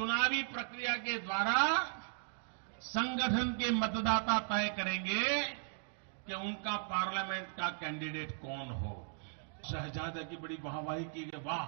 चुनावी प्रक्रिया के द्वारा संगठन के मतदाता तय करेंगे कि उनका पार्लियामेंट का कैंडिडेट कौन हो। शहजादे की बड़ी वाहवाही की गई, वाह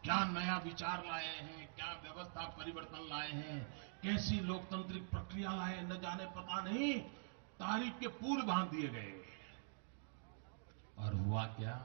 क्या नया विचार लाए हैं, क्या व्यवस्था परिवर्तन लाए हैं, कैसी लोकतांत्रिक प्रक्रिया लाए, न जाने पता नहीं, तारीफ के पुल बांध दिए गए। और हुआ क्या,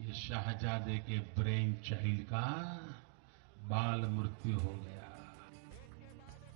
ये शहजादे के ब्रेन चाइल्ड का बाल मृत्यु हो गया।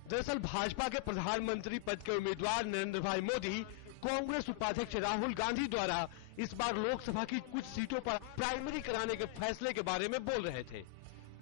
दरअसल भाजपा के प्रधानमंत्री पद के उम्मीदवार नरेंद्र भाई मोदी कांग्रेस उपाध्यक्ष राहुल गांधी द्वारा इस बार लोकसभा की कुछ सीटों पर प्राइमरी कराने के फैसले के बारे में बोल रहे थे।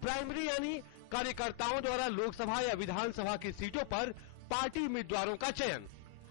प्राइमरी यानी कार्यकर्ताओं द्वारा लोकसभा या विधानसभा की सीटों पर पार्टी उम्मीदवारों का चयन।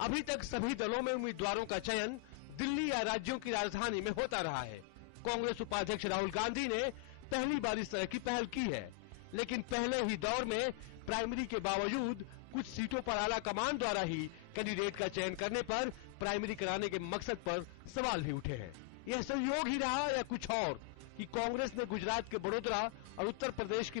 अभी तक सभी दलों में उम्मीदवारों का चयन दिल्ली या राज्यों की राजधानी में होता रहा है। कांग्रेस उपाध्यक्ष राहुल गांधी ने पहली बार इस तरह की पहल की है, लेकिन पहले ही दौर में प्राइमरी के बावजूद कुछ सीटों पर आला कमान द्वारा ही कैंडिडेट का चयन करने पर प्राइमरी कराने के मकसद पर सवाल भी उठे हैं। यह संयोग ही रहा या कुछ और कि कांग्रेस ने गुजरात के बड़ोदरा और उत्तर प्रदेश की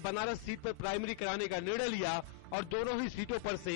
बनारस सीट पर प्राइमरी कराने का निर्णय लिया और दोनों ही सीटों पर से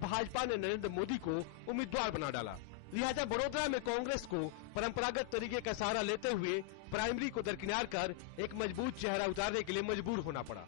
भाजपा ने नरेंद्र मोदी को उम्मीदवार बना डाला। लिहाजा बड़ोदरा में कांग्रेस को परंपरागत तरीके का सहारा लेते हुए प्राइमरी को दरकिनार कर एक मजबूत चेहरा उतारने के लिए मजबूर होना पड़ा।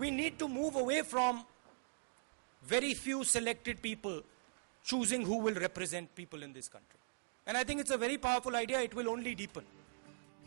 We need to move away from very few selected people choosing who will represent people in this country. And I think it's a very powerful idea. It will only deepen.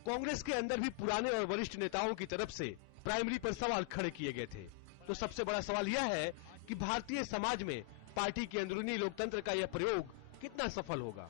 Congress के अंदर भी पुराने और वरिष्ठ नेताओं की तरफ से प्राइमरी पर सवाल खड़े किए गए थे। तो सबसे बड़ा सवाल यह है कि भारतीय समाज में पार्टी के अंदरूनी लोकतंत्र का यह प्रयोग कितना सफल होगा।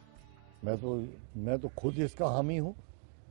मैं तो खुद इसका हामी हूँ।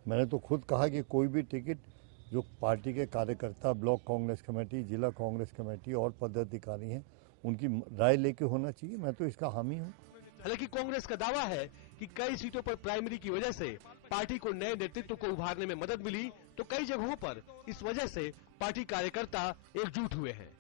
मैंने तो खुद कहा कि कोई भी टिकट जो पार्टी के कार्यकर्ता, ब्लॉक कांग्रेस कमेटी, जिला कांग्रेस कमेटी और पदाधिकारी हैं, उनकी राय लेके होना चाहिए। मैं तो इसका हामी हूँ। हालांकि कांग्रेस का दावा है कि कई सीटों पर प्राइमरी की वजह से पार्टी को नए नेतृत्व को उभारने में मदद मिली, तो कई जगहों पर इस वजह से पार्टी कार्यकर्ता एकजुट हुए हैं।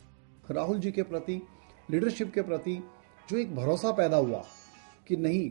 राहुल जी के प्रति, लीडरशिप के प्रति जो एक भरोसा पैदा हुआ कि नहीं,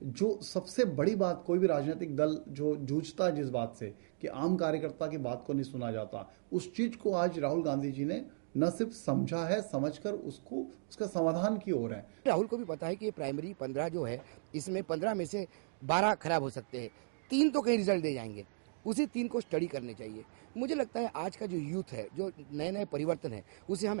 जो सबसे बड़ी बात, कोई भी राजनीतिक दल जो जूझता है जिस बात से कि आम कार्यकर्ता की बात को नहीं सुना जाता, उस चीज को आज राहुल गांधी जी ने न सिर्फ समझा है, समझकर उसका समाधान की ओर है। राहुल को भी पता है कि ये प्राइमरी 15 जो है, इसमें 15 में से 12 खराब हो सकते हैं, 3 तो कहीं रिजल्ट दे जाएंगे, उसी 3 को स्टडी करने चाहिए। मुझे लगता है आज का जो यूथ है, जो नए नए परिवर्तन है, उसे हम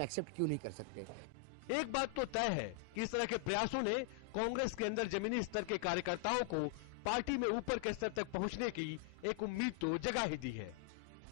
एक्सेप्ट क्यों नहीं कर सकते। एक बात तो तय है कि इस तरह के प्रयासों ने कांग्रेस के अंदर जमीनी स्तर के कार्यकर्ताओं को पार्टी में ऊपर के स्तर तक पहुंचने की एक उम्मीद तो जगा ही दी है।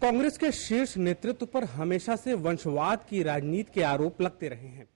कांग्रेस के शीर्ष नेतृत्व पर हमेशा से वंशवाद की राजनीति के आरोप लगते रहे हैं,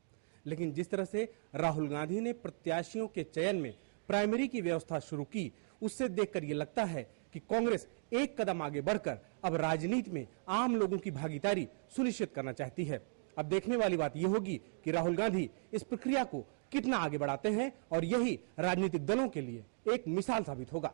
लेकिन जिस तरह से राहुल गांधी ने प्रत्याशियों के चयन में प्राइमरी की व्यवस्था शुरू की, उससे देखकर ये लगता है कि कांग्रेस एक कदम आगे बढ़कर अब राजनीति में आम लोगों की भागीदारी सुनिश्चित करना चाहती है। अब देखने वाली बात यह होगी कि राहुल गांधी इस प्रक्रिया को कितना आगे बढ़ाते हैं और यही राजनीतिक दलों के लिए एक मिसाल साबित होगा।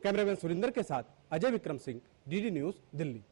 कैमरामैन सुरिंदर के साथ अजय विक्रम सिंह, डीडी न्यूज, दिल्ली।